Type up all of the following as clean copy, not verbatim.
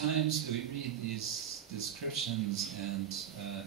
times we read these descriptions and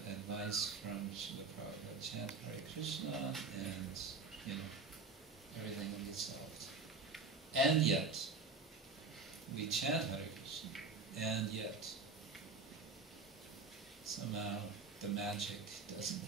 advice from Srila Prabhupada, chant Hare Krishna and, you know, everything will be solved. And yet, we chant Hare Krishna, and yet, somehow the magic doesn't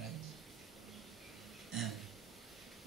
happen,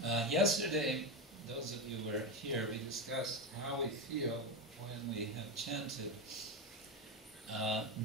right? Yesterday, those of you who were here, we discussed how we feel when we have chanted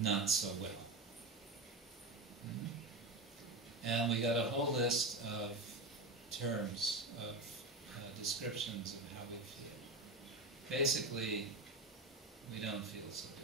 not so well. And we got a whole list of terms, of descriptions of how we feel. Basically, we don't feel so good.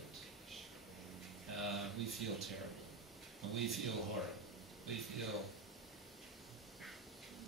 We feel terrible. We feel horrible. We feel,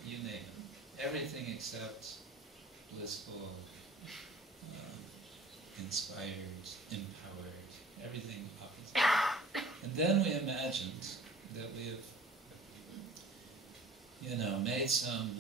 you name it, everything except blissful, inspired, empowered, everything opposite. And then we imagined that we have, you know, made some,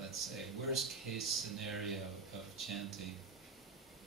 let's say, worst case scenario of chanting.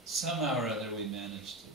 Somehow or other we managed to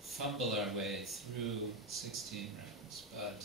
fumble our way through 16 rounds, but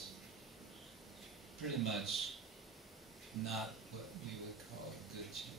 pretty much not what we would call good chanting.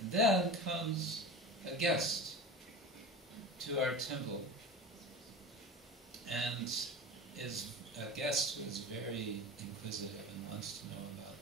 And then comes a guest to our temple, and is a guest who is very inquisitive and wants to know about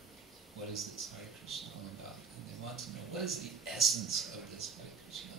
what is this Hare Krishna all about, and they want to know what is the essence of this Hare Krishna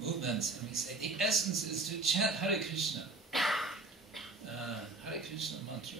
movement. And we say the essence is to chant Hare Krishna, Hare Krishna mantra,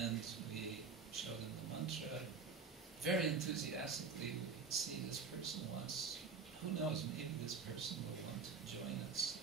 and we show them the mantra. Very enthusiastically, we see this person wants, who knows, maybe this person will want to join us.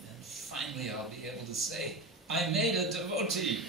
And finally I'll be able to say, I made a devotee.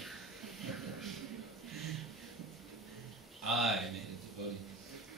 I made a devotee.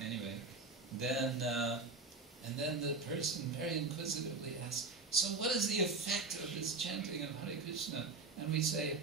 Anyway, then, and then the person very inquisitively asks, so what is the effect of this chanting of Hare Krishna? And we say,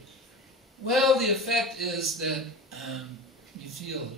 well, the effect is that you feel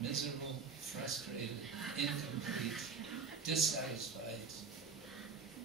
miserable, frustrated, incomplete, dissatisfied,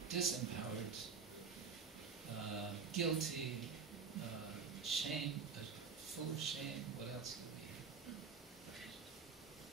disempowered, guilty, shame, full of shame. What else do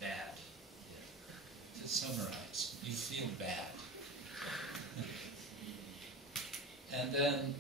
we have? Bad. To summarize, you feel bad. And then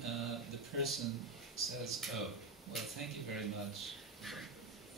the person says, oh, well, thank you very much.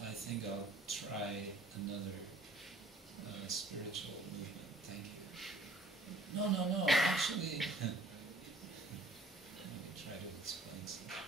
I think I'll try another spiritual movement. Thank you. No, actually, let me try to explain something.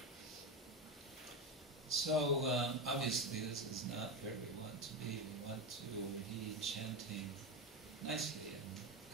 So, obviously this is not where we want to be. We want to be chanting nicely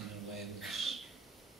and in a way which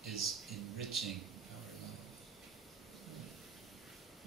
is enriching our love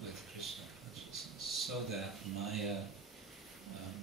with Krishna consciousness, so that Maya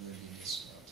will be dispelled.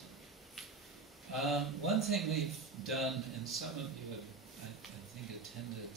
One thing we've done, and some of you have, I think, attended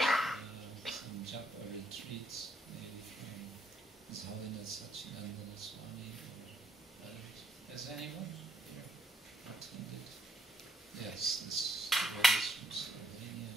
some japa retreats, maybe from His Holiness Satchidananda Swami or others. Has anyone here attended? Yes, this is from Slovenia.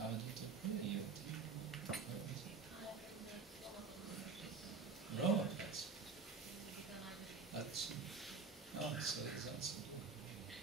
Avadita, who are you attending? What was it? Roma Place. That's, oh, so he's also doing it.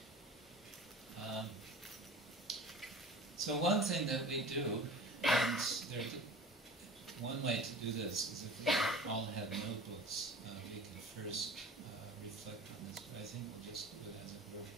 So one thing that we do, and one way to do this is if we all had notebooks, we can first reflect on this, but I think we'll just do it as a group.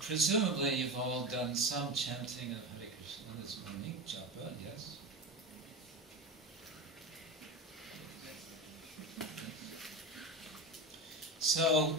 Presumably you've all done some chanting of Hare Krishna this morning, japa, yes? So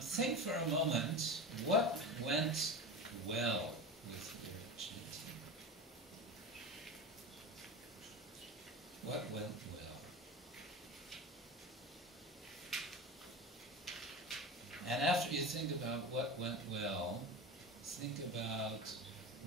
think for a moment, what went well with your chanting? What went well? And after you think about what went well, think about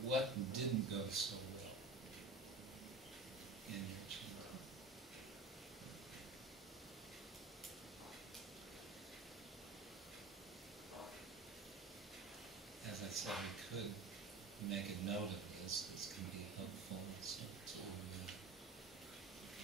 what didn't go so well in your chanting. said we could make a note of this. This can be helpful so to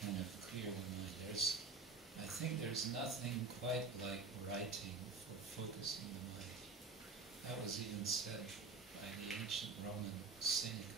kind of clear the mind. I think there's nothing quite like writing for focusing the mind. That was even said by the ancient Roman cynic.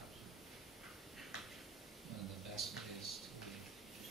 One of the best ways to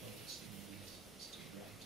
focus the mind is to write.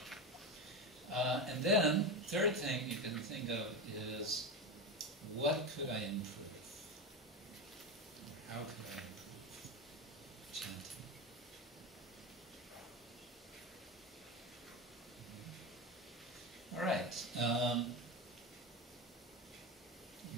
And then, third thing you can think of is, what could I improve? Or how could I improve chanting? All right.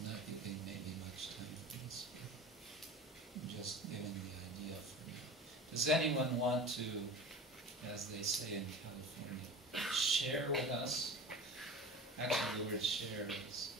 Not giving maybe much time for this, but I'm just giving the idea for now. Does anyone want to, as they say in California, share with us? Actually, the word share is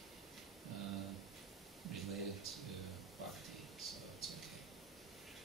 related to bhakti, so it's okay.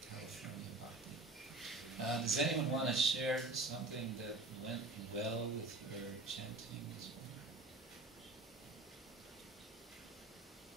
California bhakti. Does anyone want to share something that went well with her chanting as well?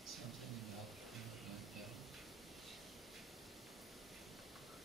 Something about went well?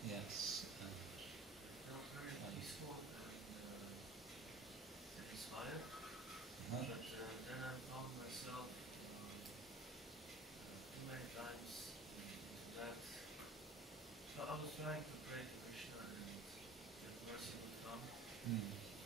Yes. Very peaceful and inspired. Uh-huh. But then I found myself too many times that I was trying to pray to Krishna and that mercy would come,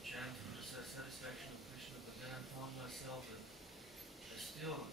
chant for the satisfaction of Krishna, but then I found myself that I still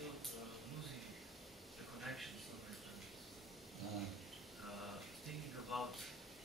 losing the connection so many times. Thinking about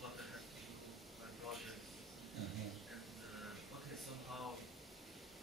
what I have to do, my projects, and okay, somehow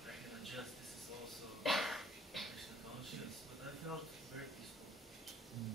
I can adjust. This is also Krishna conscious, but I felt very peaceful.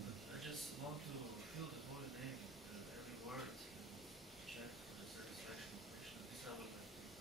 But I just want to feel the holy name, every word, and chant for the satisfaction of Krishna. This I would like to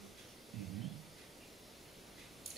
do.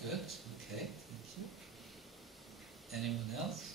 Good. Okay. Thank you. Anyone else?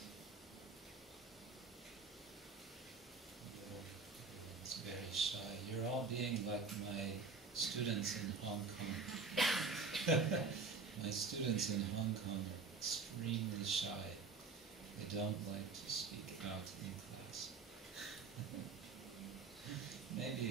It's very shy. You're all being like my students in Hong Kong. My students in Hong Kong are extremely shy. They don't like to speak out in class. Maybe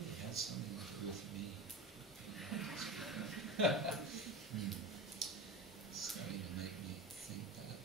it has something to do with me. Starting to make me think that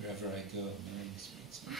wherever I go, no one speaks me.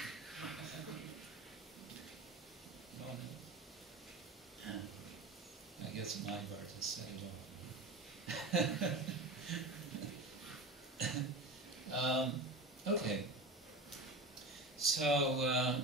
I guess my part to set it all. Okay. So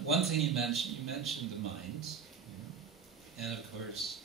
one thing you mentioned the mind, and of course,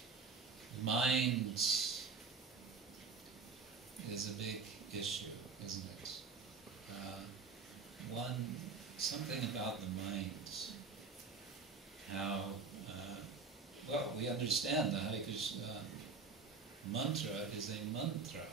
minds is a big issue, isn't it? Something about the mind, how, well, we understand the Hare Krishna mantra is a mantra.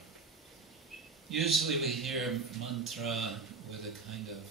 Usually we hear mantra with a kind of,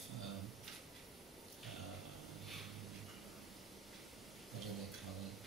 what do they call it?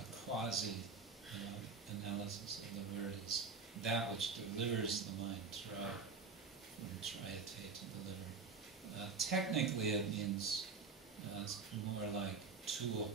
A quasi analysis of the word is that which delivers the mind, tra, from triate to deliver. Technically it means more like tool,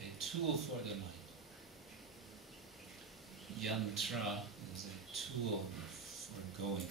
a tool for the mind. Yantra is a tool for going.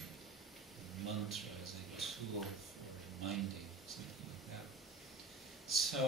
Mantra is a tool for minding, something like that. So,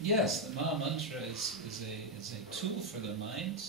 yes, the Maha Mantra is a tool for the mind,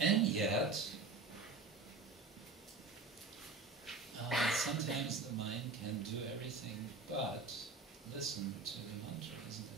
and yet, sometimes the mind can do everything but listen to the mantra, isn't it?